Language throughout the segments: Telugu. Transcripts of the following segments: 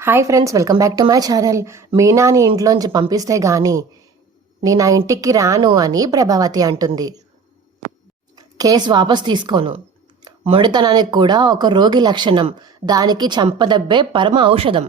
Hi friends, welcome back to my channel. మీనాని ఇంట్లోంచి పంపిస్తే గాని నేను ఆ ఇంటికి రాను అని ప్రభావతి అంటుంది. కేసు వాపస్ తీసుకోను. మొడితనానికి కూడా ఒక రోగి లక్షణం. దానికి చంపదబ్బే పరమ ఔషధం.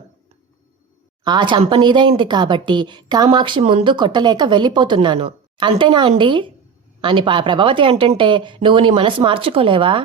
ఆ చంప నీదైంది కాబట్టి కామాక్షి ముందు కొట్టలేక వెళ్ళిపోతున్నాను. అంతేనా అండి అని ప్రభావతి అంటుంటే, నువ్వు నీ మనసు మార్చుకోలేవా?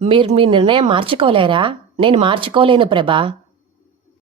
మీరు మీ నిర్ణయం మార్చుకోలేరా? నేను మార్చుకోలేను ప్రభా.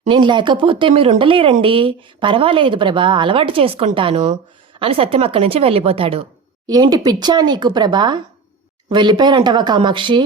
నేను లేకపోతే మీరు ఉండలేరండి. పర్వాలేదు ప్రభా, అలవాటు చేసుకుంటాను అని సత్యం అక్కడి నుంచి వెళ్ళిపోతాడు. ఏంటి పిచ్చా నీకు ప్రభా? వెళ్ళిపోయారంటవా కామాక్షి?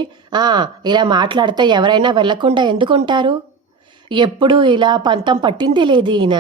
ఇలా మాట్లాడితే ఎవరైనా వెళ్లకుండా ఎందుకుంటారు? ఎప్పుడూ ఇలా పంతం పట్టింది లేదు ఈయన.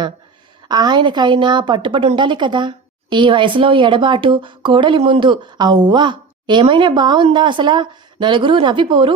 ఆయనకైనా పట్టుబడి ఉండాలి కదా. ఈ వయసులో ఎడబాటు కోడలి ముందు అవ్వా ఏమైనా బాగుందా అసలా? నలుగురు నవ్విపోరు?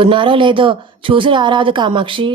ఉన్నారో లేదో చూసి రారాదు కామాక్షి.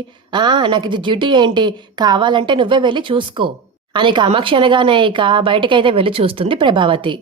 నాకు ఇది డ్యూటీ ఏంటి, కావాలంటే నువ్వే వెళ్ళి చూసుకో అని కామాక్షి అనగానే ఇక బయటకైతే వెళ్ళి చూస్తుంది ప్రభావతి.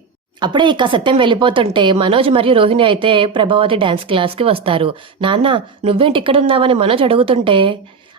అప్పుడే ఇక సత్యం వెళ్ళిపోతుంటే మనోజ్ మరియు రోహిణి అయితే ప్రభావతి డాన్స్ క్లాస్కి వస్తారు. నాన్న నువ్వేంటి ఇక్కడ ఉన్నావని మనోజ్ అడుగుతుంటే,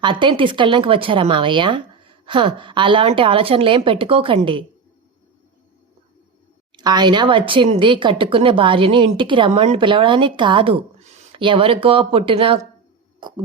అత్తయ్యని తీసుకెళ్ళడానికి వచ్చారా మావయ్య? అలాంటి ఆలోచనలు ఏం పెట్టుకోకండి. ఆయన వచ్చింది కట్టుకున్న భార్యని ఇంటికి రమ్మని పిలవడానికి కాదు, ఎవరికో పుట్టిన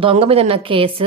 దొంగ మీద ఉన్న కేసు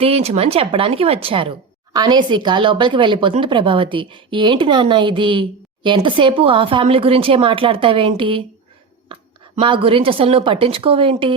తీయించమని చెప్పడానికి వచ్చారు అనేసి ఇక లోపలికి వెళ్ళిపోతుంది ప్రభావతి. ఏంటి నాన్న ఇది? ఎంతసేపు ఆ ఫ్యామిలీ గురించే మాట్లాడతావేంటి? మా గురించి అసలు నువ్వు పట్టించుకోవేంటి?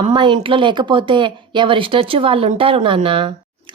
అమ్మ ఇంట్లో లేకపోతే ఎవరిష్టొచ్చు వాళ్ళు ఉంటారు నాన్న.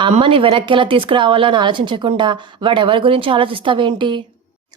అమ్మని వెనక్కి ఎలా తీసుకురావాలో అని ఆలోచించకుండా వాడెవరి గురించి ఆలోచిస్తావేంటి?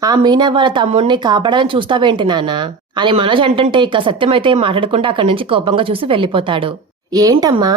ఆ మీనా వాళ్ళ తమ్ముడిని కాపాడాలని చూస్తావేంటి నాన్న అని మనోజ్ అంటుంటే ఇక సత్యమైతే మాట్లాడకుండా అక్కడి నుంచి కోపంగా చూసి వెళ్ళిపోతాడు. ఏంటమ్మా,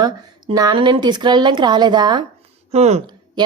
నాన్న నేను తీసుకురావడానికి రాలేదా?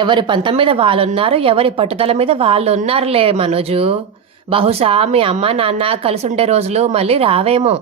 ఎవరి పంతం మీద వాళ్ళున్నారు, ఎవరి పట్టుదల మీద వాళ్ళు ఉన్నారులే మనోజు. బహుశా మీ అమ్మ నాన్న కలిసి ఉండే రోజులు మళ్ళీ రావేమో.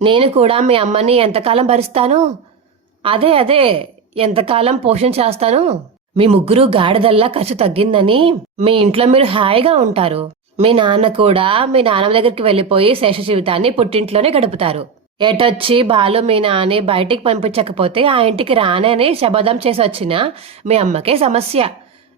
నేను కూడా మీ అమ్మని ఎంతకాలం భరిస్తాను? అదే ఎంతకాలం పోషణ చేస్తాను? మీ ముగ్గురు గాడిదల్లా ఖర్చు తగ్గిందని మీ ఇంట్లో మీరు హాయిగా ఉంటారు. మీ నాన్న కూడా మీ నాన్నమ్మ దగ్గరికి వెళ్ళిపోయి శేష జీవితాన్ని పుట్టింట్లోనే గడుపుతారు. ఎటొచ్చి బాలు మీ నాన్ని బయటికి పంపించకపోతే ఆ ఇంటికి రానని శబదం చేసి వచ్చినా మీ అమ్మకే సమస్య.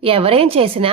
ఎవరేం చేసినా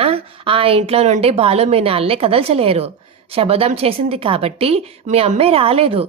ఆ ఇంట్లో నుండి బాలు మీ నాన్నని కదల్చలేరు. శబదం చేసింది కాబట్టి మీ అమ్మే రాలేదు.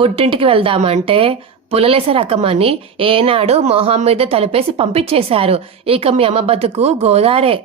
పుట్టింటికి వెళ్దామంటే పులలేసే రకమని ఏనాడు మొహం మీద తలుపేసి పంపించేశారు. ఇక మీ అమ్మ బతుకు గోదారే.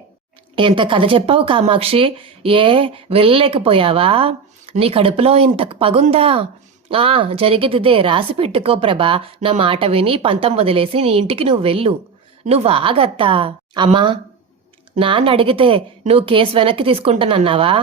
ఎంత కథ చెప్పావు కామాక్షి, వెళ్ళలేకపోయావా? నీ కడుపులో ఇంత పగుందా? జరిగేదిదే, రాసి పెట్టుకో ప్రభా. నా మాట విని పంతం వదిలేసి నీ ఇంటికి నువ్వు వెళ్ళు. నువ్వు ఆగత్తా. అమ్మా, నాన్న అడిగితే నువ్వు కేసు వెనక్కి తీసుకుంటానన్నావా?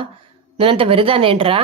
నేనంత వెరుదానేంట్రా?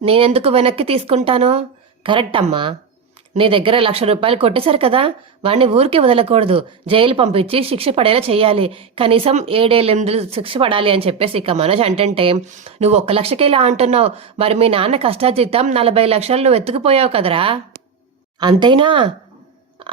నేనెందుకు వెనక్కి తీసుకుంటాను? కరెక్ట్ అమ్మా, నీ దగ్గర 1,00,000 రూపాయలు కొట్టేశారు కదా, వాడిని ఊరికి వదలకూడదు, జైలు పంపించి శిక్ష పడేలా చెయ్యాలి. కనీసం 7-8 శిక్ష పడాలి అని చెప్పేసి ఇక మనోజ్ అంటుంటే, నువ్వు 1,00,000కే ఇలా అంటున్నావు, మరి మీ నాన్న కష్టాజీతం 40 లక్షలు నువ్వు ఎత్తుకుపోయావు కదరా. అంతేనా?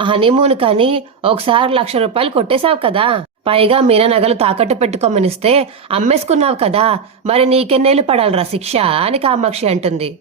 హనీమూన్ కానీ ఒకసారి 1,00,000 రూపాయలు కొట్టేశావు కదా, పైగా మీనా నగలు తాకట్టు పెట్టుకోమనిస్తే అమ్మేసుకున్నావు కదా, మరి నీకెన్నేళ్ళు పడాలరా శిక్ష అని కామాక్షి అంటుంది.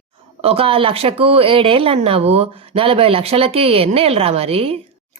1,00,000కు 7 ఏళ్ళు అన్నావు, 40 లక్షలకి ఎన్నేళ్ళరా మరి?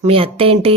మీ అత్తేంటి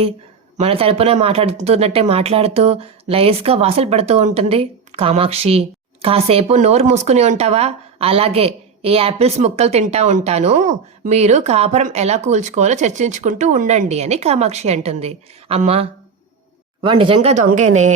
మన తరపున మాట్లాడుతున్నట్టే మాట్లాడుతూ లైస్గా వాసలు పడుతూ ఉంటుంది. కామాక్షి, కాసేపు నోరు మూసుకుని ఉంటావా? అలాగే ఈ యాపిల్స్ ముక్కలు తింటా ఉంటాను, మీరు కాపురం ఎలా కూల్చుకోవాలో చర్చించుకుంటూ ఉండండి అని కామాక్షి అంటుంది. అమ్మా, వాడు నిజంగా దొంగేనే.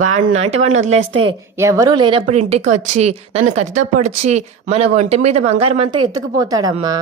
వాడినాంటి వాడిని వదిలేస్తే ఎవరూ లేనప్పుడు ఇంటికి వచ్చి నన్ను కత్తితో పొడిచి మన ఒంటి మీద బంగారం అంతా ఎత్తుకుపోతాడమ్మా.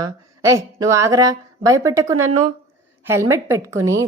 నువ్వు ఆగరా, భయపెట్టకు నన్ను. హెల్మెట్ పెట్టుకుని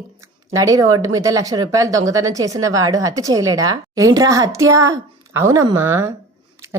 నడి రోడ్డు మీద 1,00,000 రూపాయలు దొంగతనం చేసిన వాడు హత్య చేయలేడా? ఏంట్రా హత్య? అవునమ్మా.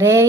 రే,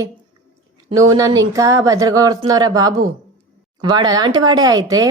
నువ్వు నన్ను ఇంకా భద్రగొడుతున్నావురా బాబు. వాడు అలాంటి వాడే అయితే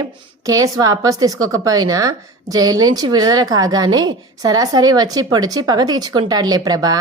కేసు వాపస్ తీసుకోకపోయినా జైలు నుంచి విడుదల కాగానే సరాసరి వచ్చి పొడిచి పగ తీర్చుకుంటాడులే ప్రభా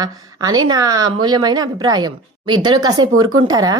అని నా అమూల్యమైన అభిప్రాయం. మీ ఇద్దరు కాసేపు ఊరుకుంటారా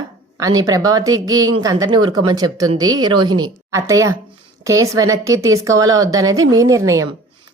అని ప్రభావతికి ఇంకందరినీ ఊరుకోమని చెప్తుంది రోహిణి. అత్తయ్య, కేసు వెనక్కి తీసుకోవాలో వద్దనేది మీ నిర్ణయం,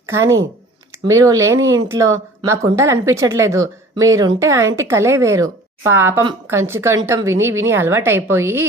కానీ మీరు లేని ఇంట్లో మాకు ఉండాలనిపించట్లేదు. మీరుంటే ఆ ఇంటి కలే వేరు. పాపం కంచుకంఠం విని విని అలవాటైపోయి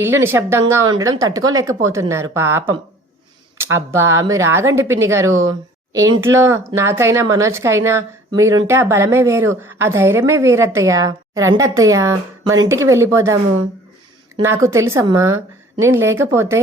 ఇల్లు నిశ్శబ్దంగా ఉండడం తట్టుకోలేకపోతున్నారు పాపం. అబ్బా, మీరు ఆగండి పిన్ని గారు. ఇంట్లో నాకైనా మనోజ్కైనా మీరుంటే ఆ బలమే వేరు, ఆ ధైర్యమే వేరత్తయ్య. రండి అత్తయ్య, మన ఇంటికి వెళ్ళిపోదాము. నాకు తెలుసమ్మా, నేను లేకపోతే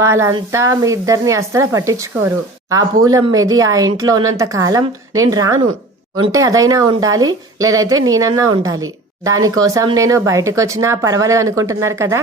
వాళ్ళంతా మీ ఇద్దరిని అస్సలు పట్టించుకోరు. ఆ పూలమ్మేది ఆ ఇంట్లో ఉన్నంత కాలం నేను రాను. ఉంటే అదైనా ఉండాలి, లేదైతే నేనన్నా ఉండాలి. దానికోసం నేను బయటకు వచ్చినా పర్వాలేదు అనుకుంటున్నారు కదా,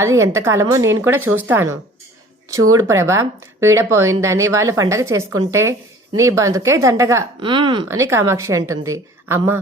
అది ఎంతకాలమో నేను కూడా చూస్తాను. చూడు ప్రభా, పీడ పోయిందని వాళ్ళు పండగ చేసుకుంటే నీ బంతుకే దండగా అని కామాక్షి అంటుంది. అమ్మా,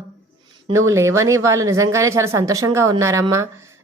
నువ్వు లేవని వాళ్ళు నిజంగానే చాలా సంతోషంగా ఉన్నారమ్మా.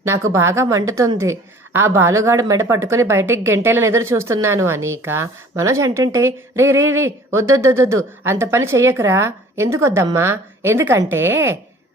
నాకు బాగా మండుతుంది. ఆ బాలుగాడు మెడ పట్టుకుని బయటికి గంటేలను ఎదురు చూస్తున్నాను అనీక. మనోజ్ అంటుంటే, రే రే రే వద్దొద్దొద్దొద్దు, అంత పని చెయ్యకురా. ఎందుకొద్దమ్మా? ఎందుకంటే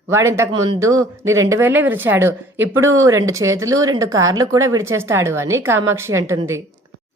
వాడింతకు ముందు నీ 2,000 విరిచాడు, ఇప్పుడు 2 చేతులు 2 కార్లు కూడా విడిచేస్తాడు అని కామాక్షి అంటుంది.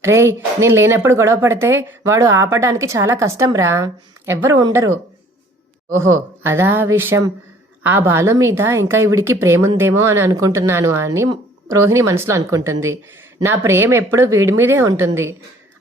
రేయ్, నేను లేనప్పుడు గొడవ పడితే వాడు ఆపడానికి చాలా కష్టం రా, ఎవ్వరు ఉండరు. ఓహో, అదా విషయం. ఆ బాలు మీద ఇంకా ఈవిడికి ప్రేముందేమో అని అనుకుంటున్నాను అని రోహిణి మనసులో అనుకుంటుంది. నా ప్రేమ ఎప్పుడు వీడి మీదే ఉంటుంది.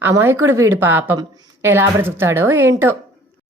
అమాయకుడు వీడు, పాపం ఎలా బ్రతుకుతాడో ఏంటో.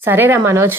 సరేరా మనోజ్,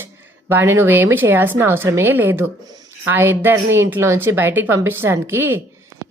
వాడిని నువ్వేమీ చేయాల్సిన అవసరమే లేదు. ఆ ఇద్దరిని ఇంట్లోంచి బయటికి పంపించడానికి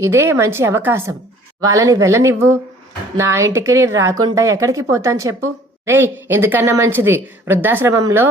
ఇదే మంచి అవకాశం. వాళ్ళని వెళ్ళనివ్వు. నా ఇంటికి నేను రాకుండా ఎక్కడికి పోతాను చెప్పు. రేయ్, ఎందుకన్నా మంచిది వృద్ధాశ్రమంలో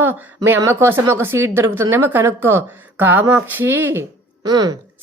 మీ అమ్మ కోసం ఒక సీట్ దొరుకుతుందేమో కనుక్కో. కామాక్షి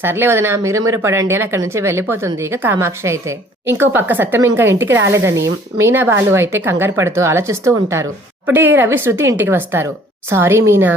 సర్లే వదినా, మీరు పడండి అని అక్కడి నుంచి వెళ్ళిపోతుంది. ఇక కామాక్షి అయితే ఇంకో పక్క సత్యం ఇంకా ఇంటికి రాలేదని మీనా బాలు అయితే కంగారు పడుతూ ఆలోచిస్తూ ఉంటారు. అప్పుడే రవి శృతి ఇంటికి వస్తారు. సారీ మీనా,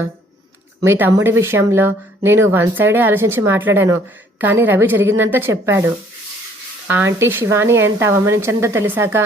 మీ తమ్ముడి విషయంలో నేను వన్ సైడే ఆలోచించి మాట్లాడాను, కానీ రవి జరిగిందంతా చెప్పాడు. ఆంటీ శివాని ఎంత అవమానించిందో తెలిసాక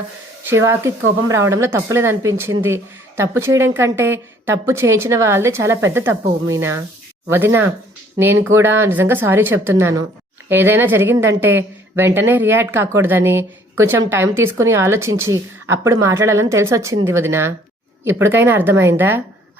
శివాకి కోపం రావడంలో తప్పులేదనిపించింది. తప్పు చేయడం కంటే తప్పు చేయించిన వాళ్ళది చాలా పెద్ద తప్పు మీనా. వదినా, నేను కూడా నిజంగా సారీ చెప్తున్నాను. ఏదైనా జరిగిందంటే వెంటనే రియాక్ట్ కాకూడదని కొంచెం టైం తీసుకుని ఆలోచించి అప్పుడు మాట్లాడాలని తెలిసొచ్చింది వదినా. ఇప్పటికైనా అర్థమైందా?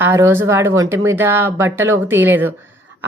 ఆ రోజు వాడు ఒంటి మీద బట్టలు తీయలేదు,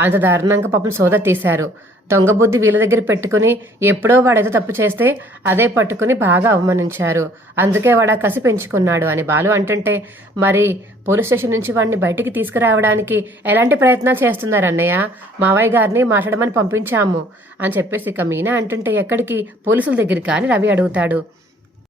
అంత దారుణంగా పాపం సోద తీశారు. దొంగ బుద్ధి వీళ్ళ దగ్గర పెట్టుకుని ఎప్పుడో వాడేదో తప్పు చేస్తే అదే పట్టుకుని బాగా అవమానించారు. అందుకే వాడు ఆ కసి పెంచుకున్నాడు అని బాలు అంటుంటే, మరి పోలీస్ స్టేషన్ నుంచి వాడిని బయటికి తీసుకురావడానికి ఎలాంటి ప్రయత్నాలు చేస్తున్నారు అన్నయ్య? మావయ్య గారిని మాట్లాడమని పంపించాము అని చెప్పేసి ఇక మీనా అంటుంటే, ఎక్కడికి? పోలీసుల దగ్గరికి అని రవి అడుగుతాడు.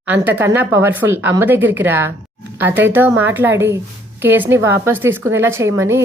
అంతకన్నా పవర్ఫుల్ అమ్మ దగ్గరికి రా. అతయ్యతో మాట్లాడి కేసుని వాపస్ తీసుకునేలా చేయమని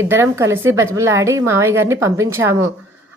ఇద్దరం కలిసి బతిమలాడి మావయ్య గారిని పంపించాము.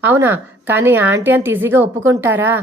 అవునా? కానీ ఆంటీ అంత ఈజీగా ఒప్పుకుంటారా?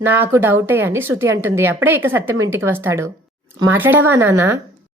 నాకు డౌటే అని శృతి అంటుంది. అప్పుడే ఇక సత్యం ఇంటికి వస్తాడు. మాట్లాడావా నాన్న?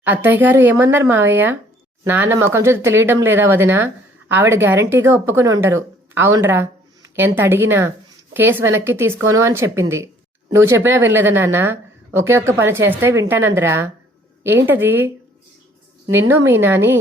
అత్తయ్య గారు ఏమన్నారు మావయ్య? నాన్న ముఖం చూసి తెలియడం లేదా వదినా? ఆవిడ గ్యారంటీగా ఒప్పుకుని ఉండరు. అవునరా, ఎంత అడిగినా కేసు వెనక్కి తీసుకోను అని చెప్పింది. నువ్వు చెప్పినా వినలేదా నాన్న? ఒకే ఒక్క పని చేస్తే వింటానందరా. ఏంటది? నిన్ను మీ నాని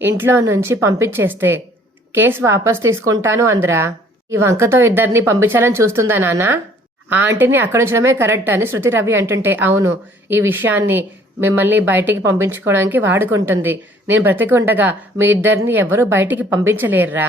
ఇంట్లో నుంచి పంపించేస్తే కేసు వాపస్ తీసుకుంటాను అందరా. ఈ వంకతో ఇద్దరిని పంపించాలని చూస్తుందా నాన్న? ఆ ఆంటీని అక్కడ ఉంచడమే కరెక్ట్ అని శృతి రవి అంటుంటే, అవును, ఈ విషయాన్ని మిమ్మల్ని బయటికి పంపించుకోవడానికి వాడుకుంటుంది. నేను బ్రతికుండగా మీ ఇద్దరిని ఎవరూ బయటికి పంపించలేరురా.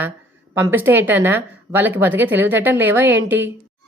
పంపిస్తే ఏంటన్నా, వాళ్ళకి బతికే తెలివితేటలు లేవా ఏంటి?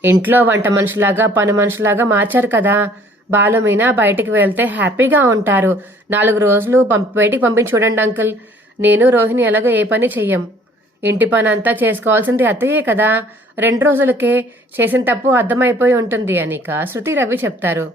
ఇంట్లో వంట మనిషిలాగా పని మనిషిలాగా మార్చారు కదా. బాలు మీనా బయటికి వెళ్తే హ్యాపీగా ఉంటారు. 4 రోజులు బయటికి పంపించి చూడండి అంకుల్. నేను రోహిణి ఎలాగో ఏ పని చెయ్యం. ఇంటి పని అంతా చేసుకోవాల్సింది అత్తయ్యే కదా. 2 రోజులకే చేసిన తప్పు అర్థమైపోయి ఉంటుంది అని ఇక శృతి రవి చెప్తారు.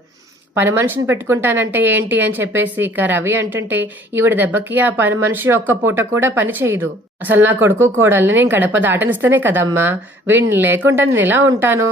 పని మనిషిని పెట్టుకుంటానంటే ఏంటి అని చెప్పేసి ఇక రవి అంటుంటే, ఈవిడ దెబ్బకి ఆ పని మనిషి ఒక్క పూట కూడా పని చేయదు. అసలు నా కొడుకు కోడల్ని నేను గడప దాటనిస్తేనే కదమ్మా, వీడిని లేకుండా నేను ఎలా ఉంటాను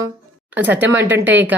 అని సత్యం అంటుంటే, ఇక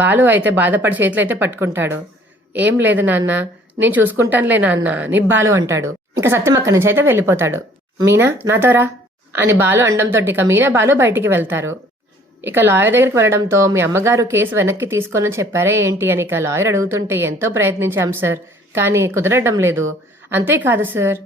బాలు అయితే బాధపడి చేతులు అయితే పట్టుకుంటాడు. ఏం లేదు నాన్న, నేను చూసుకుంటానులే నాన్న అని బాలు అంటాడు. ఇక సత్యం అక్కడి నుంచి అయితే వెళ్ళిపోతాడు. మీనా నాతో రా అని బాలు అండంతో ఇక మీనా బాలు బయటికి వెళ్తారు. ఇక లాయర్ దగ్గరికి వెళ్ళడంతో, మీ అమ్మగారు కేసు వెనక్కి తీసుకోనని చెప్పారే ఏంటి అని ఇక లాయర్ అడుగుతుంటే, ఎంతో ప్రయత్నించాం సార్, కానీ కుదరడం లేదు. అంతేకాదు సార్,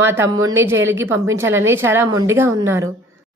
మా తమ్ముడిని జైలుకి పంపించాలని చాలా మొండిగా ఉన్నారు.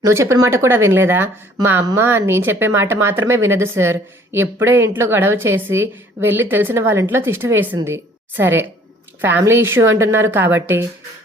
నువ్వు చెప్పిన మాట కూడా వినలేదా? మా అమ్మ నేను చెప్పే మాట మాత్రమే వినదు సార్. ఎప్పుడే ఇంట్లో గొడవ చేసి వెళ్ళి తెలిసిన వాళ్ళ ఇంట్లో తిష్ట వేసింది. సరే, ఫ్యామిలీ ఇష్యూ అంటున్నారు కాబట్టి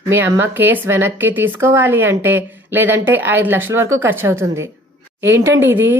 మీ అమ్మ కేసు వెనక్కి తీసుకోవాలి అంటే, లేదంటే 5 లక్షల వరకు ఖర్చు అవుతుంది. ఏంటండి ఇది?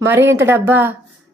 మరీ ఇంత డబ్బా?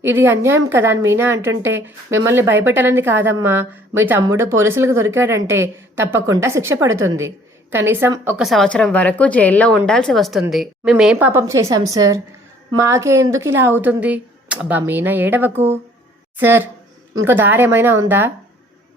ఇది అన్యాయం కదా అని మీనా అంటుంటే, మిమ్మల్ని భయపెట్టాలని కాదమ్మా, మీ తమ్ముడు పోలీసులకు దొరికాడంటే తప్పకుండా శిక్ష పడుతుంది. కనీసం 1 సంవత్సరం వరకు జైల్లో ఉండాల్సి వస్తుంది. మేమేం పాపం చేశాం సార్? మాకే ఎందుకు ఇలా అవుతుంది? అబ్బా మీనా ఏడవకు. సార్, ఇంకో దారి ఏమైనా ఉందా?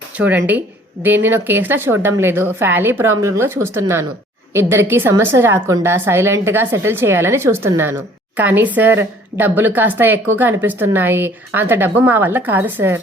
చూడండి, దీన్ని నేను కేసులో చూడడం లేదు, ఫ్యాలీ ప్రాబ్లంలో చూస్తున్నాను. ఇద్దరికి సమస్య రాకుండా సైలెంట్గా సెటిల్ చేయాలని చూస్తున్నాను. కానీ సార్, డబ్బులు కాస్త ఎక్కువగా అనిపిస్తున్నాయి. అంత డబ్బు మా వల్ల కాదు సార్.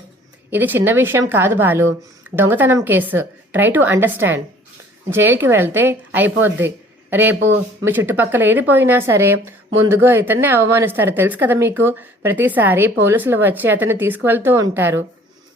ఇది చిన్న విషయం కాదు బాలు, దొంగతనం కేసు. Try to understand. జైలుకి వెళ్తే అయిపోద్ది. రేపు మీ చుట్టుపక్కల ఏది పోయినా సరే ముందుగా ఇతన్ని అవమానిస్తారు, తెలుసు కదా మీకు. ప్రతిసారి పోలీసులు వచ్చి అతన్ని తీసుకువెళ్తూ ఉంటారు.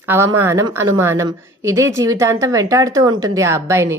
అవమానం, అనుమానం ఇదే జీవితాంతం వెంటాడుతూ ఉంటుంది ఆ అబ్బాయిని.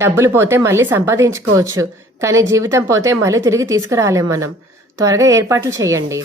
డబ్బులు పోతే మళ్ళీ సంపాదించుకోవచ్చు, కానీ జీవితం పోతే మళ్ళీ తిరిగి తీసుకురాలేం మనం. త్వరగా ఏర్పాట్లు చేయండి.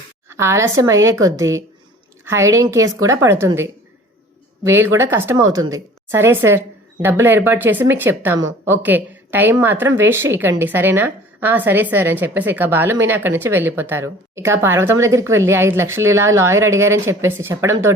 ఆలస్యం అయ్యే కొద్దీ హైడింగ్ కేసు కూడా పడుతుంది, వేలు కూడా కష్టం అవుతుంది. సరే సార్, డబ్బులు ఏర్పాటు చేసి మీకు చెప్తాము. ఓకే, టైం మాత్రం వేస్ట్ చేయకండి, సరేనా? సరే సార్ అని చెప్పేసి ఇక బాలు మీనా అక్కడి నుంచి వెళ్ళిపోతారు. ఇక పార్వతమ్మ దగ్గరికి వెళ్ళి 5 లక్షలు ఇలా లాయర్ అడిగారని చెప్పేసి చెప్పడంతో,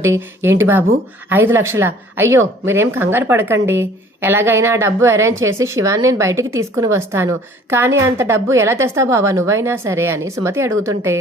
ఏంటి బాబు 5 లక్షలా? అయ్యో మీరేం కంగారు పడకండి, ఎలాగైనా డబ్బు అరేంజ్ చేసి శివాన్ని నేను బయటికి తీసుకుని వస్తాను. కానీ అంత డబ్బు ఎలా తెస్తావు బావా నువ్వైనా సరే అని సుమతి అడుగుతుంటే,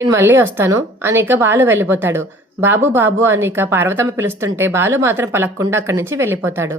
నేను మళ్ళీ వస్తాను అని ఇక బాలు వెళ్ళిపోతాడు. బాబు బాబు అని ఇక పార్వతమ్మ పిలుస్తుంటే బాలు మాత్రం పలక్కుండా అక్కడి నుంచి వెళ్ళిపోతాడు.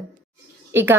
ఇక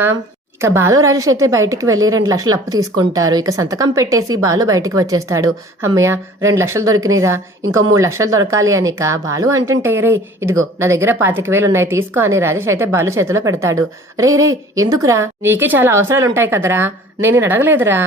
బాలు రాజేష్ అయితే బయటికి వెళ్ళి 2 లక్షలు అప్పు తీసుకుంటారు. ఇక సంతకం పెట్టేసి బాలు బయటికి వచ్చేస్తాడు. అమ్మయ్య 2 లక్షలు దొరికినాయిరా, ఇంకో 3 లక్షలు దొరకాలి అని ఇక బాలు అంటుంటే, రే ఇదిగో నా దగ్గర 25,000 ఉన్నాయి తీసుకో అని రాజేష్ అయితే బాలు చేతిలో పెడతాడు. రే ఎందుకురా, నీకే చాలా అవసరాలు ఉంటాయి కదరా, నేను అడగలేదురా.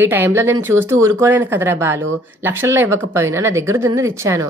ఈ టైంలో నేను చూస్తూ ఊరుకోలేను కదరా బాలు, లక్షల్లో ఇవ్వకపోయినా నా దగ్గర తిన్నది ఇచ్చాను.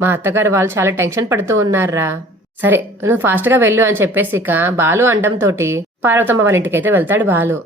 మా అత్తగారు వాళ్ళు చాలా టెన్షన్ పడుతూ ఉన్నారా. సరే నువ్వు ఫాస్ట్గా వెళ్ళు అని చెప్పేసి ఇక బాలు అండంతోటి పార్వతమ్మ వాళ్ళ ఇంటికైతే వెళ్తాడు బాలు.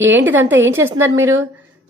ఏంటిదంతా ఏం చేస్తున్నారు మీరు?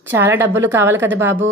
చాలా డబ్బులు కావాలి కదా బాబు,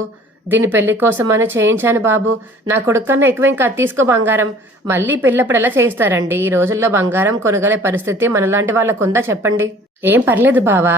దీని పెళ్లి కోసమని చేయించాను బాబు. నా కొడుకు కన్నా ఎక్కువేం కాదు, తీసుకో బంగారం. మళ్ళీ పెళ్ళప్పుడు ఎలా చేయిస్తారండి? ఈ రోజుల్లో బంగారం కొనగలే పరిస్థితి మనలాంటి వాళ్ళకుందా చెప్పండి? ఏం పర్లేదు బావా,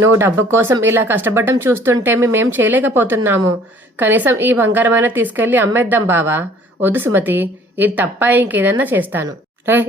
నువ్వు డబ్బు కోసం ఇలా కష్టపడడం చూస్తుంటే మేమేం చేయలేకపోతున్నాము. కనీసం ఈ బంగారమైనా తీసుకెళ్లి అమ్మేద్దాం బావా. వద్దు సుమతి, ఇది తప్ప ఇంకేదన్నా చేస్తాను.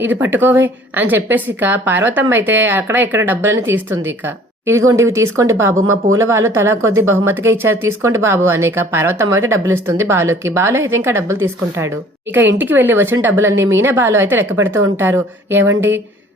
ఇది పట్టుకోవే అని చెప్పేసి ఇక పార్వతమ్మ అయితే అక్కడ ఇక్కడ డబ్బులని తీస్తుంది. ఇక ఇదిగోండి ఇవి తీసుకోండి బాబు, మా పూల వాళ్ళు తలా కొద్ది బహుమతిగా ఇచ్చారు, తీసుకోండి బాబు అని ఇక పార్వతమ్మ అయితే డబ్బులు ఇస్తుంది బాలుకి. బాలు అయితే ఇంకా డబ్బులు తీసుకుంటాడు. ఇక ఇంటికి వెళ్లి వచ్చిన డబ్బులన్నీ మీనా బాలు అయితే లెక్క పెడుతూ ఉంటారు. ఏవండి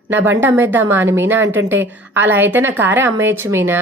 నా బండి అమ్మేద్దామా అని మీనా అంటుంటే, అలా అయితే నా కారే అమ్మేయచ్చు మీనా,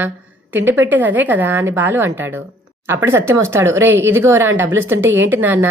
తిండి పెట్టేది అదే కదా అని బాలు అంటాడు. అప్పుడు సత్యం వస్తాడు. రే ఇదిగోరా అని డబ్బులు ఇస్తుంటే, ఏంటి నాన్న,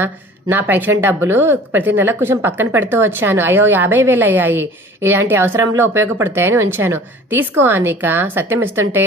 నా పెన్షన్ డబ్బులు ప్రతి నెల కొంచెం పక్కన పెడుతూ వచ్చాను, అయ్యో 50,000 అయ్యాయి, ఇలాంటి అవసరంలో ఉపయోగపడతాయని ఉంచాను, తీసుకో అనిక సత్యం ఇస్తుంటే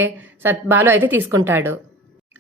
బాలు అయితే తీసుకుంటాడు.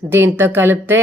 దీంతో కలిపితే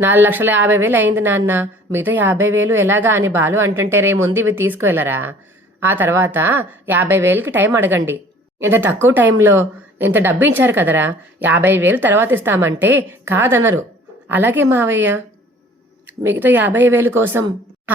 4,50,000 అయింది నాన్న, మిగతా 50,000 ఎలాగా అని బాలు అంటుంటే, రే ముందు ఇవి తీసుకువెళ్ళరా, ఆ తర్వాత 50,000కి టైం అడగండి. ఇంత తక్కువ టైంలో ఇంత డబ్బు ఇచ్చారు కదరా, 50,000 తర్వాత ఇస్తామంటే కాదనరు. అలాగే మావయ్య, మిగతా 50,000 కోసం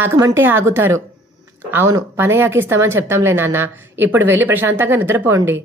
ఆగమంటే ఆగుతారు. అవును, పని ఆకిస్తామని చెప్తాంలే నాన్న, ఇప్పుడు వెళ్ళి ప్రశాంతంగా నిద్రపోండి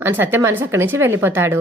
అని సత్యం మనసు అక్కడి నుంచి వెళ్ళిపోతాడు.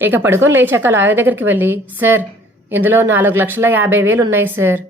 ఇక పడుకొని లేచాక లాయర్ దగ్గరికి వెళ్ళి, సార్ ఇందులో 4,50,000 ఉన్నాయి సార్,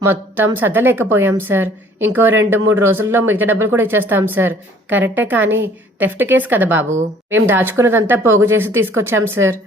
మొత్తం సర్దలేకపోయాం సార్, ఇంకో 2-3 రోజుల్లో మిగతా డబ్బులు కూడా ఇచ్చేస్తాం సార్. కరెక్టే, కానీ థెఫ్ట్ కేసు కదా బాబు, మేము దాచుకున్నదంతా పోగు చేసి తీసుకొచ్చాం సార్,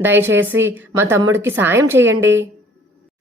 దయచేసి మా తమ్ముడికి సాయం చేయండి,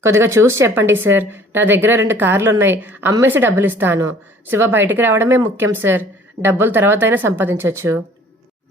కొద్దిగా చూసి చెప్పండి సార్. నా దగ్గర 2 కార్లు ఉన్నాయి, అమ్మేసి డబ్బులు ఇస్తాను. శివ బయటికి రావడమే ముఖ్యం సార్, డబ్బులు తర్వాత అయినా సంపాదించవచ్చు.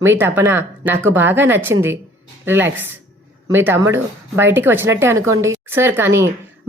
మీ తపన నాకు బాగా నచ్చింది, రిలాక్స్. మీ తమ్ముడు బయటికి వచ్చినట్టే అనుకోండి సార్. కానీ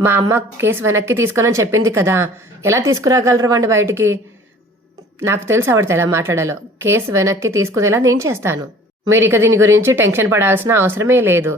మా అమ్మ కేసు వెనక్కి తీసుకోనని చెప్పింది కదా, ఎలా తీసుకురాగలరు వాడిని బయటికి? నాకు తెలుసు ఆవిడతో ఎలా మాట్లాడాలో. కేసు వెనక్కి తీసుకునేలా నేను చేస్తాను. మీరు ఇక దీని గురించి టెన్షన్ పడాల్సిన అవసరమే లేదు.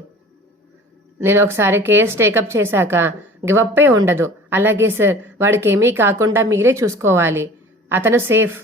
నేను ఒకసారి కేసు టేకప్ చేశాక గివప్పే ఉండదు. అలాగే సార్, వాడికి ఏమీ కాకుండా మీరే చూసుకోవాలి, అతను సేఫ్.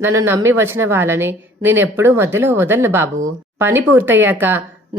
నన్ను నమ్మి వచ్చిన వాళ్ళని నేను ఎప్పుడూ మధ్యలో వదలను బాబు. పని పూర్తయ్యాక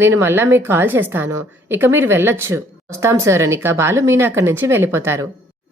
నేను మళ్ళా మీకు కాల్ చేస్తాను, ఇక మీరు వెళ్ళొచ్చు. వస్తాం సార్ అని ఇక బాలు మీనా అక్కడి నుంచి వెళ్ళిపోతారు.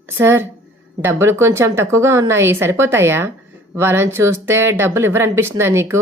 సార్ డబ్బులు కొంచెం తక్కువగా ఉన్నాయి, సరిపోతాయా? వాళ్ళని చూస్తే డబ్బులు ఇవ్వరనిపిస్తుందా నీకు?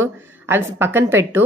అది పక్కన పెట్టు.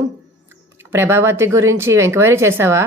ప్రభావతి గురించి ఎంక్వైరీ చేసావా?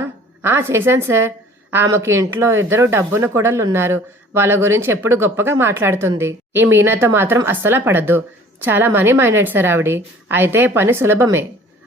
చేశాను సార్. ఆమెకి ఇంట్లో ఇద్దరు డబ్బున్న కోడళ్ళు ఉన్నారు. వాళ్ళ గురించి ఎప్పుడు గొప్పగా మాట్లాడుతుంది. ఈ మీనాతో మాత్రం అస్సలా పడద్దు. చాలా మనీ మైండెడ్ సార్ ఆవిడి. అయితే పని సులభమే.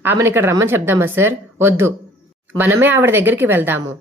ఆమెను ఇక్కడ రమ్మని చెప్దామా సార్? వద్దు, మనమే ఆవిడ దగ్గరికి వెళ్దాము.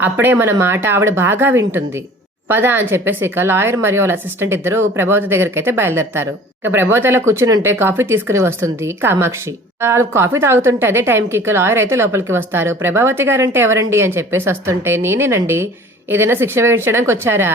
అప్పుడే మన మాట ఆవిడ బాగా వింటుంది. పద అని చెప్పేసి ఇక లాయర్ మరియు వాళ్ళ అసిస్టెంట్ ఇద్దరు ప్రభావతి దగ్గరికి అయితే బయలుదేరతారు. ఇక ప్రభావతి అలా కూర్చుని ఉంటే కాఫీ తీసుకుని వస్తుంది కామాక్షి. వాళ్ళు కాఫీ తాగుతుంటే అదే టైంకి ఇక లాయర్ అయితే లోపలికి వస్తారు. ప్రభావతి గారంటే ఎవరండి అని చెప్పేసి వస్తుంటే, నేనేనండి, ఏదైనా శిక్ష వేయించడానికి వచ్చారా?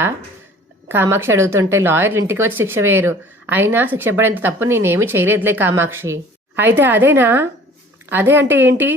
కామాక్షి అడుగుతుంటే, లాయర్లు ఇంటికి వచ్చి శిక్ష వేయరు. అయినా శిక్ష పడేంత తప్పు నేనేమీ చేయలేదులే కామాక్షి. అయితే అదేనా? అదే అంటే ఏంటి?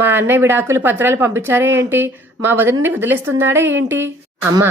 మా అన్నయ్య విడాకులు పత్రాలు పంపించారే ఏంటి? మా వదిలిని వదిలేస్తున్నాడే ఏంటి? అమ్మా,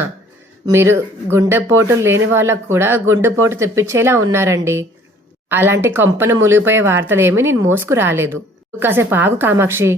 మీరు గుండెపోటు లేని వాళ్ళకు కూడా గుండెపోటు తెప్పించేలా ఉన్నారండి. అలాంటి కొంపను మునిగిపోయే వార్తలేమీ నేను మోసుకు రాలేదు. కాసేపు ఆగు కామాక్షి,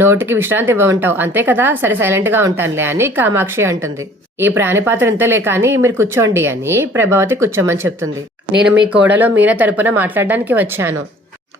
నోటికి విశ్రాంతి ఇవ్వమంటావు అంతే కదా, సరే సైలెంట్ గా ఉంటానులే అని కామాక్షి అంటుంది. ఈ ప్రాణిపాత్ర ఇంతలే కానీ మీరు కూర్చోండి అని ప్రభావతి కూర్చోమని చెప్తుంది. నేను మీ కోడలో మీనా తరపున మాట్లాడడానికి వచ్చాను.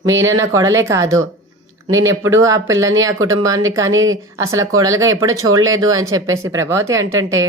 మీనా నా కోడలే కాదు, నేనెప్పుడు ఆ పిల్లని ఆ కుటుంబాన్ని కానీ అసలు కోడలుగా ఎప్పుడూ చూడలేదు అని చెప్పేసి ప్రభావతి అంటుంటే,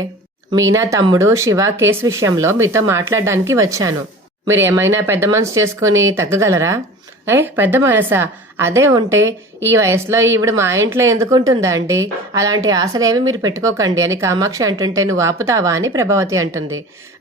మీనా తమ్ముడు శివ కేసు విషయంలో మీతో మాట్లాడడానికి వచ్చాను. మీరు ఏమైనా పెద్ద మనసు చేసుకుని తగ్గగలరా? పెద్ద మనసా? అదే ఉంటే ఈ వయసులో ఈవిడ మా ఇంట్లో ఎందుకుంటుందా అండి? అలాంటి ఆశలేమి మీరు పెట్టుకోకండి అని కామాక్షి అంటుంటే, నువ్వు ఆపుతావా అని ప్రభావతి అంటుంది.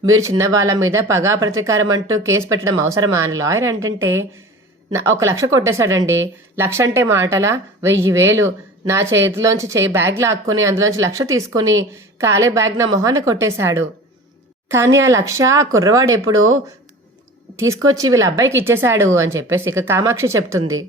మీరు చిన్నవాళ్ళ మీద పగా ప్రతీకారం అంటూ కేసు పెట్టడం అవసరమా అని లాయర్ అంటుంటే, 1,00,000 కొట్టేశాడండి. 1,00,000 అంటే మాటలా? 1,000 నా చేతిలోంచి చేయి బ్యాగ్ లాక్కుని అందులోంచి 1,00,000 తీసుకుని ఖాళీ బ్యాగ్ నా మొహాన్ని కొట్టేశాడు. కానీ ఆ 1,00,000 ఆ కుర్రవాడు ఎప్పుడు తీసుకొచ్చి వీళ్ళ అబ్బాయికి ఇచ్చేశాడు అని చెప్పేసి ఇక కామాక్షి చెప్తుంది.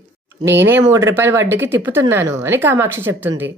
నేనే 3 రూపాయల వడ్డీకి తిప్పుతున్నాను అని కామాక్షి చెప్తుంది.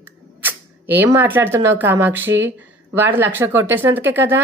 ఏం మాట్లాడుతున్నావు కామాక్షి? వాడు 1,00,000 కొట్టేసినందుకే కదా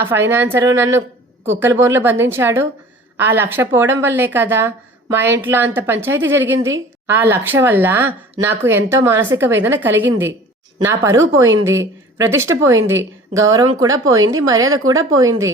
ఆ ఫైనాన్సరు నన్ను కుక్కల బోన్లో బంధించాడు. ఆ 1,00,000 పోవడం వల్లే కదా మా ఇంట్లో అంత పంచాయతీ జరిగింది. ఆ 1,00,000 వల్ల నాకు ఎంతో మానసిక వేదన కలిగింది. నా పరువు పోయింది, ప్రతిష్ట పోయింది, గౌరవం కూడా పోయింది, మర్యాద కూడా పోయింది.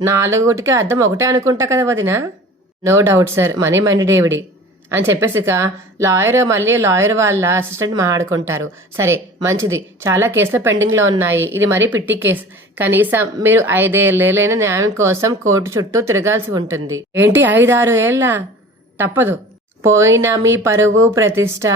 4 అర్థం ఒకటే అనుకుంటా కదా వదినా? No doubt sir, money minded ఏవిడి అని చెప్పేసి మళ్ళీ లాయర్ వాళ్ళ అసిస్టెంట్ మాట్లాడుకుంటారు. సరే మంచిది, చాలా కేసులు పెండింగ్ లో ఉన్నాయి, ఇది మరీ పిట్టి కేసు. కనీసం మీరు 5 ఏళ్ళైన న్యాయం కోసం కోర్టు చుట్టూ తిరగాల్సి ఉంటుంది. ఏంటి 5-6 ఏళ్ళ? తప్పదు. పోయిన మీ పరువు, ప్రతిష్ట,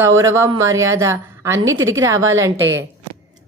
గౌరవం, మర్యాద అన్నీ తిరిగి రావాలంటే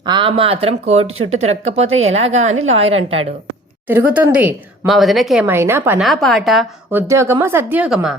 ఆ మాత్రం కోర్టు చుట్టూ తిరగకపోతే ఎలాగా అని లాయర్ అంటాడు. తిరుగుతుంది. మా వదినకేమైనా పనా పాట, ఉద్యోగమా సద్యోగమా?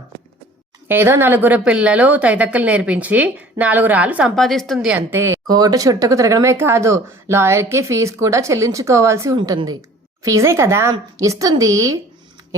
ఏదో 4 పిల్లలు తైతక్కలు నేర్పించి 4 రాళ్ళు సంపాదిస్తుంది అంతే. కోర్టు చుట్టూకు తిరగడమే కాదు, లాయర్కి ఫీజు కూడా చెల్లించుకోవాల్సి ఉంటుంది. ఫీజే కదా ఇస్తుంది.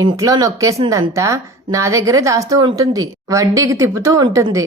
ఇంట్లో నొక్కేసిందంతా నా దగ్గరే దాస్తూ ఉంటుంది, వడ్డీకి తిప్పుతూ ఉంటుంది.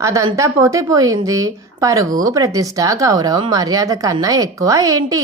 అదంతా పోతే పోయింది. పరువు, ప్రతిష్ట, గౌరవం, మర్యాద కన్నా ఎక్కువ ఏంటి?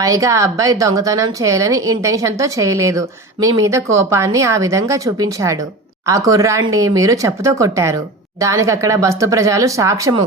పైగా ఆ అబ్బాయి దొంగతనం చేయాలని ఇంటెన్షన్తో చేయలేదు. మీ మీద కోపాన్ని ఆ విధంగా చూపించాడు. ఆ కుర్రాన్ని మీరు చెప్పుతో కొట్టారు. దానికి అక్కడ బస్తు ప్రజలు సాక్ష్యము.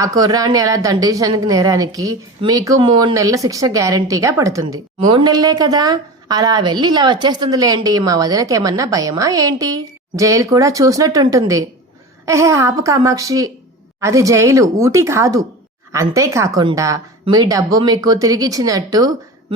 ఆ కుర్రాన్ని అలా దండించడానికి నేరానికి మీకు 3 నెలల శిక్ష గ్యారంటీగా పడుతుంది. 3 నెలలే కదా, అలా వెళ్ళి ఇలా వచ్చేస్తుందిలేండి. మా వదినకేమన్నా భయమా ఏంటి? జైలు కూడా చూసినట్టుంటుంది. ఆపు కామాక్షి, అది జైలు, ఊటీ కాదు. అంతేకాకుండా మీ డబ్బు మీకు తిరిగిచ్చినట్టు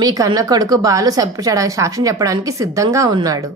మీ కన్న కొడుకు బాలు సాక్ష్యం చెప్పడానికి సిద్ధంగా ఉన్నాడు.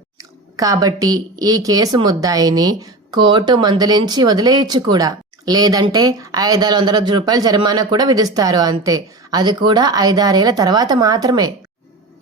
కాబట్టి ఈ కేసు ముద్దాయిని కోర్టు మందలించి వదిలేయచ్చు కూడా. లేదంటే 500 రూపాయల జరిమానా కూడా విధిస్తారు అంతే. అది కూడా 5-6 ఏళ్ల తర్వాత మాత్రమే.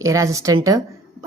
ఏరా అసిస్టెంట్,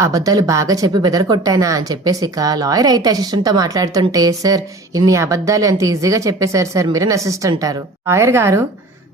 అబద్ధాలు బాగా చెప్పి బెదరకొట్టానా అని చెప్పేసి లాయర్ అయితే అసిస్టెంట్ తో మాట్లాడుతుంటే, సార్ ఇన్ని అబద్ధాలు ఎంత ఈజీగా చెప్పేశారు సార్, మీరే అసిస్టెంట్ అంటారు. లాయర్ గారు,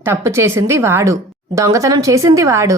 తప్పు చేసింది వాడు, దొంగతనం చేసింది వాడు,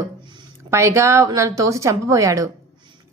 పైగా నన్ను తోసి చంపబోయాడు.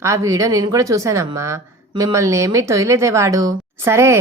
ఆ వీడియో నేను కూడా చూశానమ్మా. మిమ్మల్ని ఏమీ తొయలేదే వాడు. సరే,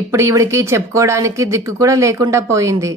ఇప్పుడు ఈవిడికి చెప్పుకోవడానికి దిక్కు కూడా లేకుండా పోయింది.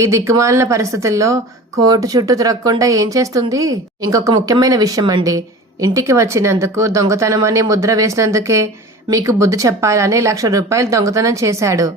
ఈ దిక్కుమాలిన పరిస్థితుల్లో కోర్టు చుట్టూ తిరగకుండా ఏం చేస్తుంది? ఇంకొక ముఖ్యమైన విషయం అండి, ఇంటికి వచ్చినందుకు దొంగతనం అని ముద్ర వేసినందుకే మీకు బుద్ధి చెప్పాలని 1,00,000 రూపాయలు దొంగతనం చేశాడు.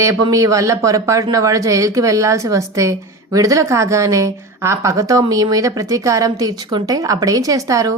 రేపు మీ వల్ల పొరపాటున వాడు జైలుకి వెళ్లాల్సి వస్తే విడుదల కాగానే ఆ పగతో మీ మీద ప్రతీకారం తీర్చుకుంటే అప్పుడేం చేస్తారు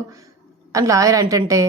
అని లాయర్ అంటుంటే,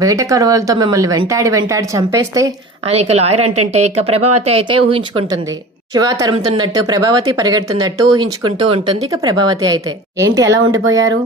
వేట కరువులతో మిమ్మల్ని వెంటాడి చంపేస్తే అని లాయర్ అంటుంటే ప్రభావతి అయితే ఊహించుకుంటుంది. శివ తరుముతున్నట్టు ప్రభావతి పరిగెడుతున్నట్టు ఊహించుకుంటూ ఉంటుంది. ఇక ప్రభావతి అయితే, ఏంటి ఎలా ఉండిపోయారు?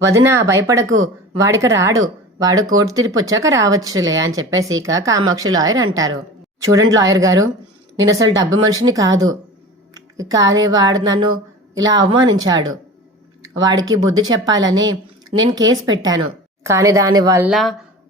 వదిన భయపడకు, వాడికి రాడు, వాడు కోర్టు తీర్పు వచ్చాక రావచ్చులే అని చెప్పేసి ఇక కామాక్షి లాయర్ అంటారు. చూడండి లాయర్ గారు, నేను అసలు డబ్బు మనిషిని కాదు, కానీ వాడు నన్ను ఇలా అవమానించాడు. వాడికి బుద్ధి చెప్పాలని నేను కేసు పెట్టాను, కానీ దానివల్ల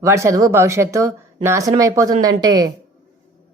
వాడి చదువు భవిష్యత్తు నాశనం అయిపోతుందంటే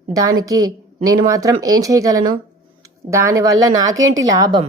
దానికి నేను మాత్రం ఏం చేయగలను? దానివల్ల నాకేంటి లాభం?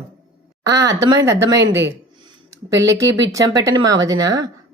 అర్థమైంది. పెళ్లికి బిచ్చం పెట్టని మా వదిన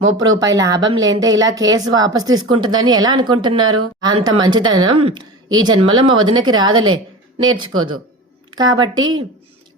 30 రూపాయల లాభం లేదే ఇలా కేసు వాపస్ తీసుకుంటుందని ఎలా అనుకుంటున్నారు? అంత మంచిదనం ఈ జన్మలో మా వదినకి రాదలే, నేర్చుకోదు. కాబట్టి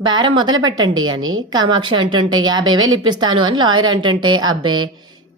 బేరం మొదలు పెట్టండి అని కామాక్షి అంటుంటే 50,000 ఇప్పిస్తాను అని లాయర్ అంటుంటే, అబ్బే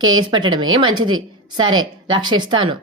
కేసు పెట్టడమే మంచిది, సరే 1,00,000 ఇస్తాను,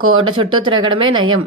కోర్టు చుట్టూ తిరగడమే నయం,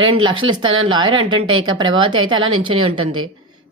2,00,000 ఇస్తానని లాయర్ అంటుంటే ఇక ప్రభావతి అయితే అలా నించుని ఉంటుంది.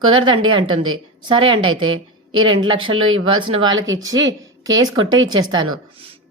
కుదరదండి అంటుంది. సరే అండి, అయితే ఈ 2,00,000 ఇవ్వాల్సిన వాళ్ళకి ఇచ్చి కేసు కొట్టే ఇచ్చేస్తాను,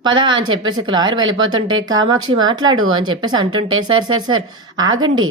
పదా అని చెప్పేసి లాయర్ వెళ్ళిపోతుంటే కామాక్షి మాట్లాడు అని చెప్పేసి అంటుంటే, సార్ ఆగండి,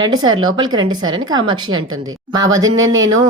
రండి సార్, లోపలికి రండి సార్ అని కామాక్షి అంటుంది. మా వదిన్ని నేను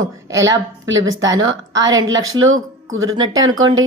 ఎలా పిలిపిస్తానో ఆ 2,00,000 కుదిరినట్టే అనుకోండి,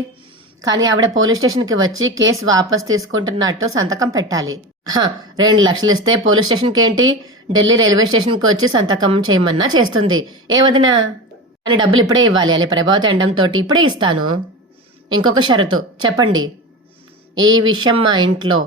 కానీ ఆవిడ పోలీస్ స్టేషన్కి వచ్చి కేసు వాపస్ తీసుకుంటున్నట్టు సంతకం పెట్టాలి. 2,00,000 ఇస్తే పోలీస్ స్టేషన్కి ఏంటి, ఢిల్లీ రైల్వే స్టేషన్కి వచ్చి సంతకం చేయమన్నా చేస్తుంది. ఏ వదినా అని డబ్బులు ఇప్పుడే ఇవ్వాలి అని ప్రభావతి అండంతో, ఇప్పుడే ఇస్తాను, ఇంకొక షరతు చెప్పండి, ఈ విషయం మా ఇంట్లో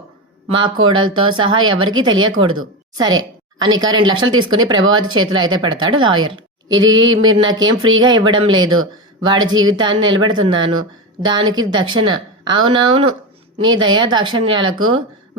మా కోడలతో సహా ఎవరికీ తెలియకూడదు. సరే అనిక 2,00,000 తీసుకుని ప్రభావతి చేతిలో అయితే పెడతాడు లాయర్. ఇది మీరు నాకేం ఫ్రీగా ఇవ్వడం లేదు, వాడి జీవితాన్ని నిలబెడుతున్నాను, దానికి దక్షిణ. అవునవును, నీ దయా దాక్షిణ్యాలకు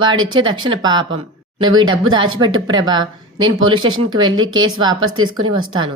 వాడిచ్చే దక్షిణ పాపం. నువ్వు ఈ డబ్బు దాచిపెట్టు ప్రభా, నేను పోలీస్ స్టేషన్కి వెళ్ళి కేసు వాపస్ తీసుకుని వస్తాను.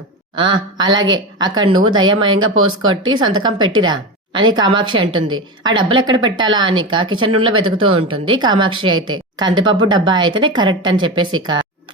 అలాగే, అక్కడ నువ్వు దయమయంగా పోసుకొట్టి సంతకం పెట్టిరా అని కామాక్షి అంటుంది. ఆ డబ్బులు ఎక్కడ పెట్టాలా అని కిచెన్ రూమ్ లో వెతుకుతూ ఉంటుంది కామాక్షి అయితే. కందిపప్పు డబ్బా అయితేనే కరెక్ట్ అని చెప్పేసి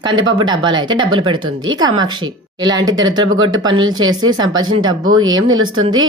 కందిపప్పు డబ్బాలు అయితే డబ్బులు పెడుతుంది కామాక్షి. ఇలాంటి దరిద్రపు గొట్టు పనులు చేసి సంపాదించిన డబ్బు ఏం నిలుస్తుంది,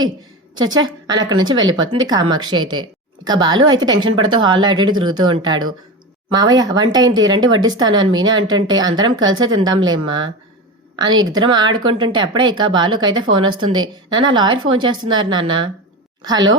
చచ్చా అని అక్కడి నుంచి వెళ్ళిపోతుంది కామాక్షి అయితే. ఇక బాలు అయితే టెన్షన్ పడుతూ హాల్లో అటు తిరుగుతూ ఉంటాడు. మావయ్య వంట అయింది, రండి వడ్డిస్తాను అని మీనా అంటుంటే, అందరం కలిసే తిందాంలేమ్మా అని ఇద్దరం ఆడుకుంటుంటే అప్పుడే ఇక బాలుకైతే ఫోన్ వస్తుంది. నాన్న లాయర్ ఫోన్ చేస్తున్నారు నాన్న. హలో,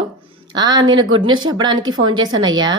నేను గుడ్ న్యూస్ చెప్పడానికి ఫోన్ చేశానయ్యా.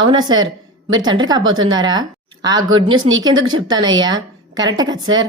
అవునా సార్, మీరు తండ్రి కాబోతున్నారా? ఆ గుడ్ న్యూస్ నీకెందుకు చెప్తానయ్యా, కరెక్టే కదా సార్,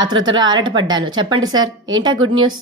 ఆతృతలో ఆరాటపడ్డాను. చెప్పండి సార్, ఏంటా గుడ్ న్యూస్?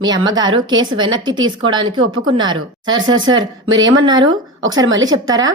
మీ అమ్మగారు కేసు వెనక్కి తీసుకోవడానికి ఒప్పుకున్నారు. సార్ మీరేమన్నారు, ఒకసారి మళ్ళీ చెప్తారా?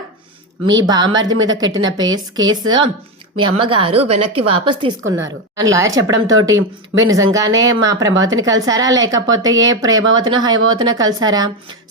మీ బామర్ది మీద కట్టిన కేసు మీ అమ్మగారు వెనక్కి వాపస్ తీసుకున్నారు అని లాయర్ చెప్పడంతో, మీరు నిజంగానే మా ప్రభావతిని కలిసారా, లేకపోతే ఏ ప్రేమవతినో హైభవతినో కలిసారా?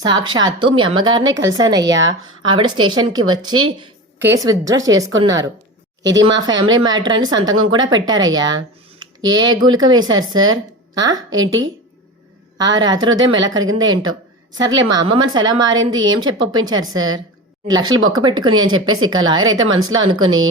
సాక్షాత్తు మీ అమ్మగారినే కలిశానయ్యా, ఆవిడ స్టేషన్కి వచ్చి కేసు విత్డ్రా చేసుకున్నారు, ఇది మా ఫ్యామిలీ మ్యాటర్ అని సంతకం కూడా పెట్టారయ్యా. ఏ గులిక వేశారు సార్? ఏంటి ఆ రాత్రి ఉదయం ఎలా కలిగిందో ఏంటో. సర్లే, మా అమ్మ మనసు ఎలా మారింది, ఏం చెప్పి ఒప్పించారు సార్? 2,00,000 బొక్క పెట్టుకుని అని చెప్పేసి ఇక లాయర్ అయితే మనసులో అనుకుని,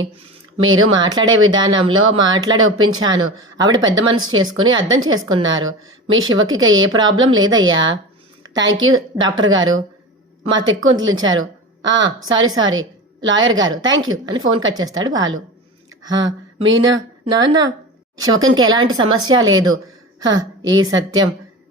మీరు మాట్లాడే విధానంలో మాట్లాడి ఒప్పించాను, ఆవిడ పెద్ద మనసు చేసుకుని అర్థం చేసుకున్నారు, మీ శివకి ఏ ప్రాబ్లం లేదయ్యా. థ్యాంక్ యూ డాక్టర్ గారు, మా తెక్కు వదిలించారు. సారీ లాయర్ గారు, థ్యాంక్ యూ అని ఫోన్ కట్ చేస్తాడు బాలు. మీనా నాన్న, శివకంకి ఎలాంటి సమస్య లేదు. ఈ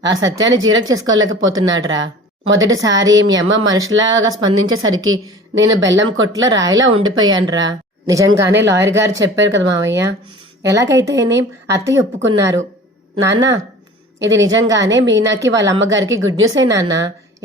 ఆ సత్యాన్ని జీరం చేసుకోలేకపోతున్నాడురా. మొదటిసారి మీ అమ్మ మనుషులాగా స్పందించేసరికి నేను బెల్లం కొట్లో రాయిలా ఉండిపోయానురా. నిజంగానే లాయర్ గారు చెప్పారు కదా మావయ్య, ఎలాగైతేనే అత్తయ్య ఒప్పుకున్నారు. నాన్న, ఇది నిజంగానే మీనాకి వాళ్ళ అమ్మగారికి గుడ్ న్యూసే నాన్న.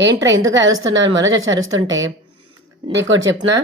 ఏంట్రా ఎందుకు అరుస్తున్నాను మనోజ్ వచ్చి అరుస్తుంటే? నీకోటి చెప్తున్నా,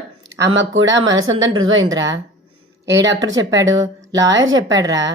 అమ్మకు కూడా మనసుందని రుజువైందిరా. ఏ డాక్టర్ చెప్పాడు? లాయర్ చెప్పాడురా.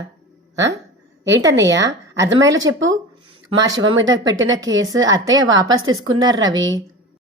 ఏంటన్నయ్య, అర్థమయ్యేలా చెప్పు. మా శివ మీద పెట్టిన కేసు అత్తయ్య వాపస్ తీసుకున్నారు రవి.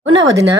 అవునా వదినా?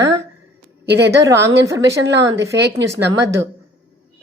ఇదేదో రాంగ్ ఇన్ఫర్మేషన్లా ఉంది, ఫేక్ న్యూస్, నమ్మద్దు.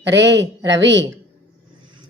రే రవి,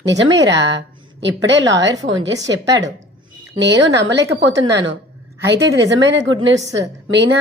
నిజమేరా, ఇప్పుడే లాయర్ ఫోన్ చేసి చెప్పాడు, నేను నమ్మలేకపోతున్నాను. అయితే ఇది నిజమైన గుడ్ న్యూస్. మీనా,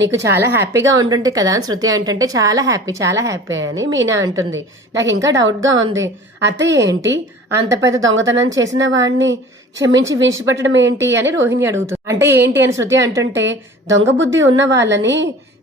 నీకు చాలా హ్యాపీగా ఉంటుంటే కదా అని శృతి అంటుంటే, చాలా హ్యాపీ అని మీనా అంటుంది. నాకు ఇంకా డౌట్గా ఉంది. అత్తయ్య ఏంటి అంత పెద్ద దొంగతనం చేసిన వాడిని క్షమించి విడిచిపెట్టడం ఏంటి అని రోహిణి అడుగుతుంది. అంటే ఏంటి అని శృతి అంటుంటే, దొంగ బుద్ధి ఉన్న వాళ్ళని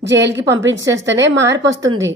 జైలుకి పంపించేస్తేనే మార్పు వస్తుంది,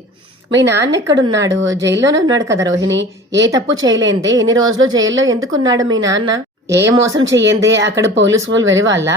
మీ నాన్న ఎక్కడున్నాడు? జైల్లోనే ఉన్నాడు కదా రోహిణి. ఏ తప్పు చేయలేందే ఇన్ని రోజులు జైల్లో ఎందుకున్నాడు మీ నాన్న? ఏ మోసం చెయ్యందే అక్కడ పోలీసులు వెళ్ళి వాళ్ళ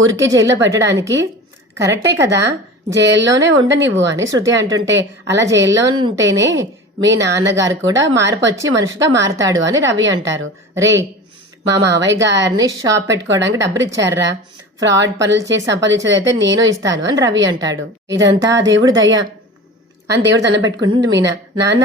ఊరికే జైల్లో పెట్టడానికి? కరెక్టే కదా, జైల్లోనే ఉండనివ్వు అని శృతి అంటుంటే, అలా జైల్లో ఉంటేనే మీ నాన్నగారు కూడా మార్పు వచ్చి మనిషిగా మారతాడు అని రవి అంటారు. రే, మా మావయ్య గారిని షాప్ పెట్టుకోవడానికి డబ్బులు ఇచ్చారా? ఫ్రాడ్ పనులు చేసి సంపాదించేదైతే నేను ఇస్తాను అని రవి అంటాడు. ఇదంతా దేవుడి దయ అని దేవుడు దండం పెట్టుకుంటుంది మీనా. నాన్న,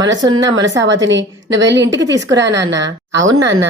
మనసున్న మనసావతిని నువ్వు వెళ్ళి ఇంటికి తీసుకురా నాన్న. అవును నాన్న,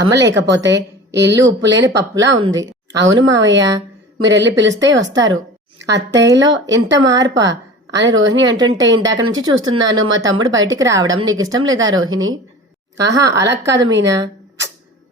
అమ్మ లేకపోతే ఇల్లు ఉప్పులేని పప్పులా ఉంది. అవును మావయ్య, మీరెళ్ళి పిలిస్తే వస్తారు. అత్తయ్యలో ఇంత మార్పా అని రోహిణి అంటుంటే, ఇందాక నుంచి చూస్తున్నాను మా తమ్ముడు బయటికి రావడం నీకు ఇష్టం లేదా రోహిణి? ఆహా, అలా కాదు మీనా,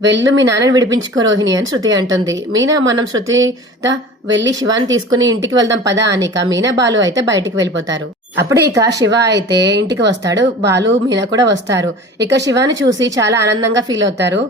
వెళ్ళు మీ నాన్నని విడిపించుకో రోహిణి అని శృతి అంటుంది. మీనా, మనం శృతితో వెళ్ళి శివాని తీసుకుని ఇంటికి వెళ్దాం పదా అనిక మీనా బాలు అయితే బయటికి వెళ్ళిపోతారు. అప్పుడు ఇక శివ అయితే ఇంటికి వస్తాడు, బాలు మీనా కూడా వస్తారు. ఇక శివాని చూసి చాలా ఆనందంగా ఫీల్ అవుతారు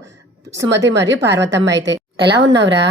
సుమతి మరియు పార్వతమ్మ. అయితే ఎలా ఉన్నావురా?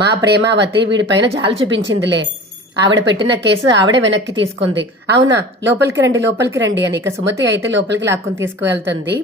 మా ప్రేమావతి వీడిపైన జాలు చూపించిందిలే, ఆవిడ పెట్టిన కేసు ఆవిడే వెనక్కి తీసుకుంది. అవునా, లోపలికి రండి లోపలికి రండి అని ఇక సుమతి అయితే లోపలికి లాక్కుని తీసుకువెళ్తుంది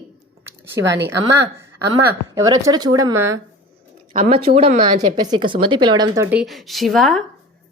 శివాని. అమ్మా అమ్మా ఎవరొచ్చారో చూడమ్మా, అమ్మ చూడమ్మా అని చెప్పేసి ఇక సుమతి పిలవడంతో, శివ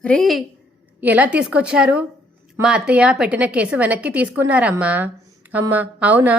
రే ఎలా తీసుకొచ్చారు? మా అత్తయ్య పెట్టిన కేసు వెనక్కి తీసుకున్నారమ్మా. అమ్మా అవునా,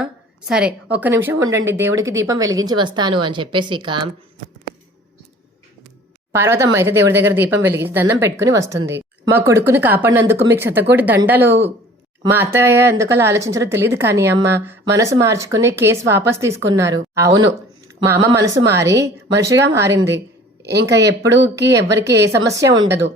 సరే ఒక్క నిమిషం ఉండండి, దేవుడికి దీపం వెలిగించి వస్తాను అని చెప్పేసి ఇక పార్వతమ్మ అయితే దేవుడి దగ్గర దీపం వెలిగించి దండం పెట్టుకుని వస్తుంది. మా కొడుకుని కాపాడినందుకు మీకు శతకోటి దండాలు. మా అత్తయ్య ఎందుకలా ఆలోచించారో తెలియదు కానీ అమ్మ మనసు మార్చుకుని కేసు వాపస్ తీసుకున్నారు. అవును, మా అమ్మ మనసు మారి మనిషిగా మారింది. ఇంకా ఎప్పుడుకి ఎవ్వరికి ఏ సమస్య ఉండదు.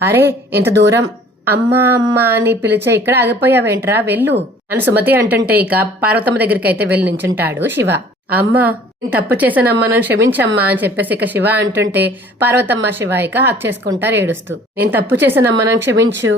అరే, ఇంత దూరం అమ్మ అమ్మ అని పిలిచే ఇక్కడ ఆగిపోయావేంట్రా, వెళ్ళు అని సుమతి అంటుంటే ఇక పార్వతమ్మ దగ్గరికి అయితే వెళ్ళి నించుంటాడు శివ. అమ్మా, నేను తప్పు చేశానమ్మా, నన్ను క్షమించమ్మా అని చెప్పేసి ఇక శివ అంటుంటే పార్వతమ్మ శివ ఇక హక్ చేసుకుంటారు ఏడుస్తూ. నేను తప్పు చేశానమ్మా, నన్ను క్షమించు.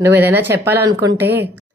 నువ్వేదైనా చెప్పాలనుకుంటే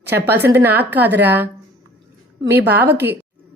చెప్పాల్సింది నాకు కాదురా, మీ బావకి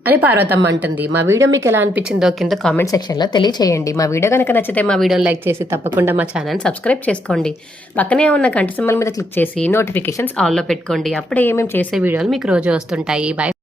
అని పార్వతమ్మ అంటుంది. మా వీడియో మీకు ఎలా అనిపించిందో కింద కామెంట్ సెక్షన్లో తెలియచేయండి. మా వీడియో కనుక నచ్చితే మా వీడియోని లైక్ చేసి తప్పకుండా మా ఛానల్ సబ్స్క్రైబ్ చేసుకోండి. పక్కనే ఉన్న గంట సింబల్ మీద క్లిక్ చేసి నోటిఫికేషన్స్ ఆల్లో పెట్టుకోండి. అప్పుడే మేము చేసే వీడియోలు మీకు రోజు వస్తుంటాయి. బాయ్.